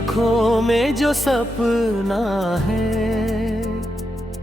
आंखों में जो सपना है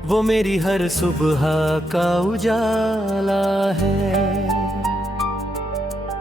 वो मेरी हर सुबह का उजाला है।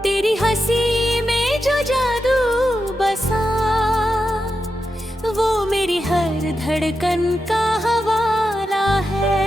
तेरी हंसी में जो जादू बसा वो मेरी हर धड़कन का हवाला है।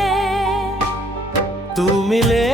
तू मिले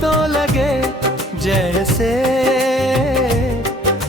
तो लगे जैसे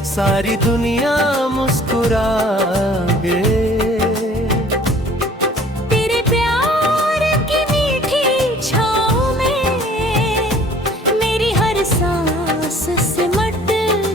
सारी दुनिया मुस्कुरा गए। तेरे प्यार की मीठी छाँव में मेरी हर सांस सिमट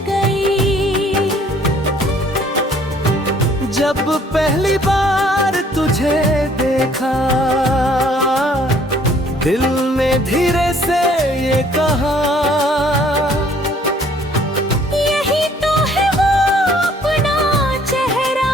गई। जब पहली बार तुझे देखा दिल ने धीरे से ये कहा, यही तो है वो अपना चेहरा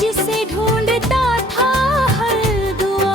जिसे ढूंढता था हर दुआ।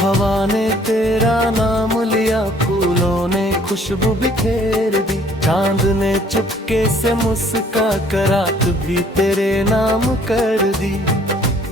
हवा ने तेरा नाम लिया, फूलों ने खुशबू बिखेर दी, चांद ने चुपके से मुस्का कर रात भी तेरे नाम कर दी।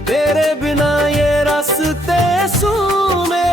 तेरे बिना ये रास्ते सूने,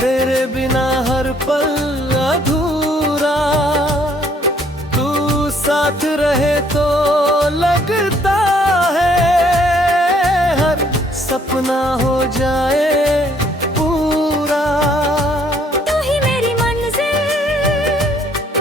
तेरे बिना हर पल अधूरा। तू साथ रहे तो लगता है हर सपना हो जाए पूरा। तू ही मेरी मंजिल,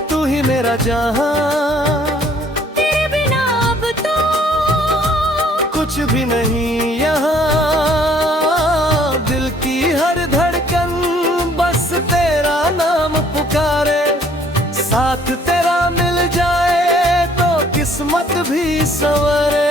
तू ही मेरा जहां, तेरे बिना अब तो कुछ भी नहीं यहाँ। दिल की हर धड़कन बस तेरा नाम पुकारे, साथ तेरा मिल जाए तो किस्मत भी संवरे।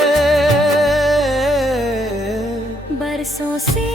बरसों से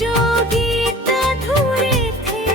जो गीत अधूरे थे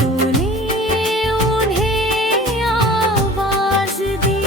तूने उन्हें आवाज दी।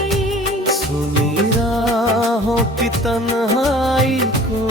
सुनी राहों की तन्हाई को,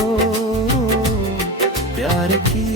प्यार की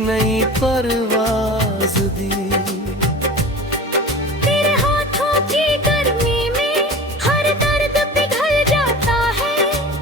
नई परवाज दी। तेरे हाथों की गर्मी में हर दर्द पिघल जाता है,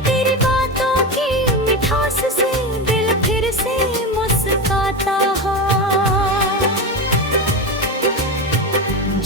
तेरी बातों की मिठास से दिल फिर से मुस्कुराता है।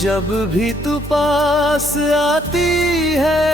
जब भी तू पास आती है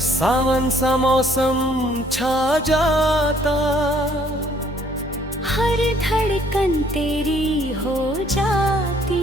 सावन सा मौसम छा जाता। हर धड़कन तेरी हो जाती,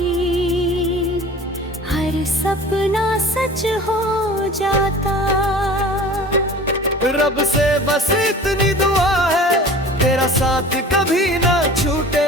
हर सपना सच हो जाता। रब से बस इतनी दुआ है तेरा साथ कभी ना छूटे,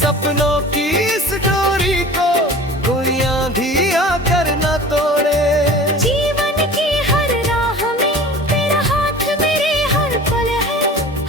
सपनों की इस डोरी को कोई आंधी आकर ना तोड़े। जीवन की हर राह में तेरा हाथ मेरे हर पल है,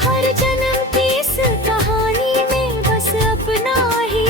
हर जन्म की इस कहानी में बस अपना ही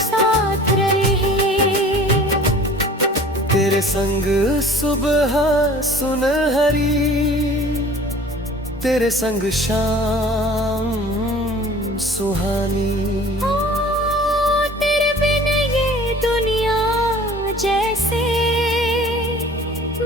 साथ रहे। तेरे संग सुबह सुनहरी, तेरे संग शाम सुहानी। ओ, तेरे बिन ये दुनिया जैसे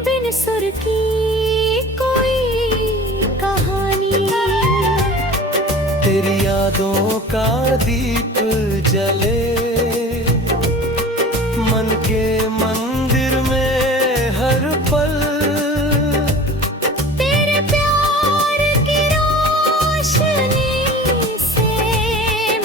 बिन सुर की कोई कहानी। तेरी यादों का दीप जले मन के मंदिर में हर पल। तेरे प्यार की रोशनी से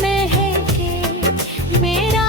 महके मेरा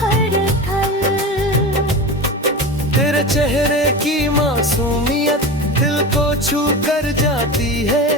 हर पल। तेरे चेहरे की मासूमियत दिल को छू कर जाती है,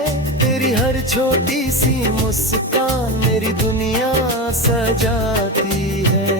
तेरी हर छोटी सी मुस्कान मेरी दुनिया सजाती है।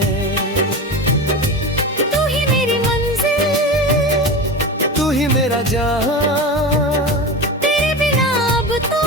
तू ही मेरी मंजिल, तू ही मेरा जहां, तेरे बिना अब तो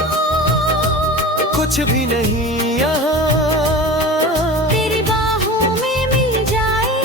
कुछ भी नहीं यहाँ। तेरी बाहों में मिल जाए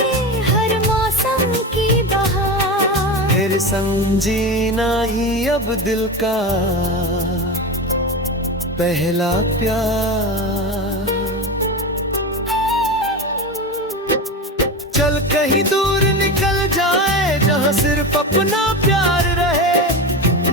हर मौसम की बहार। तेरे संग जीना ही अब दिल का पहला प्यार। चल कहीं दूर निकल जाए जहाँ सिर्फ अपना प्यार रहे,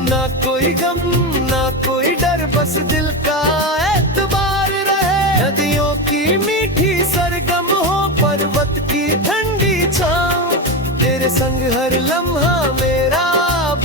ना कोई गम ना कोई डर, बस दिल का एतबार रहे। नदियों की मीठी सरगम हो, पर्वत की ठंडी छाँव, तेरे संग हर लम्हा मेरा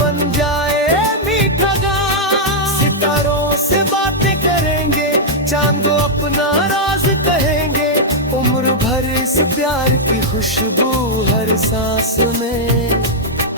बन जाए मीठा गाँव। सितारों से बातें करेंगे, चांद को अपना राज कहेंगे, उम्र भर इस प्यार की खुशबू हर सांस में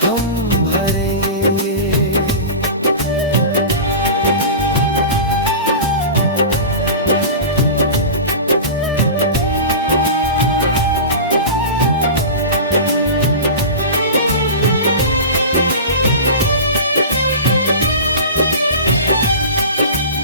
हम भरेंगे।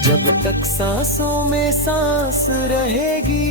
जब तक सांसों में सांस रहेगी,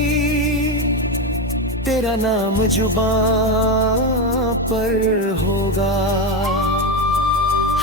तेरा नाम जुबां पर होगा।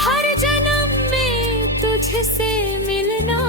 हर जन्म में तुझसे मिलना,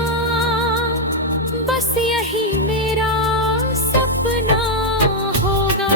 बस यही मेरा सपना होगा।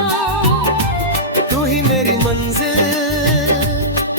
तू ही मेरी मंजिल,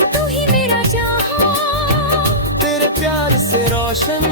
तू ही मेरा जहां, तेरे प्यार से रोशन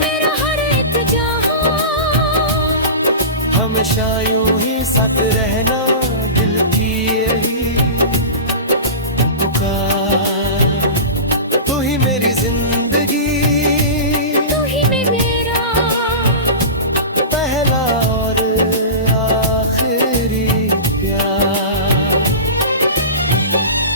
मेरा हर एक जहां। हमेशा यूं ही साथ रहना।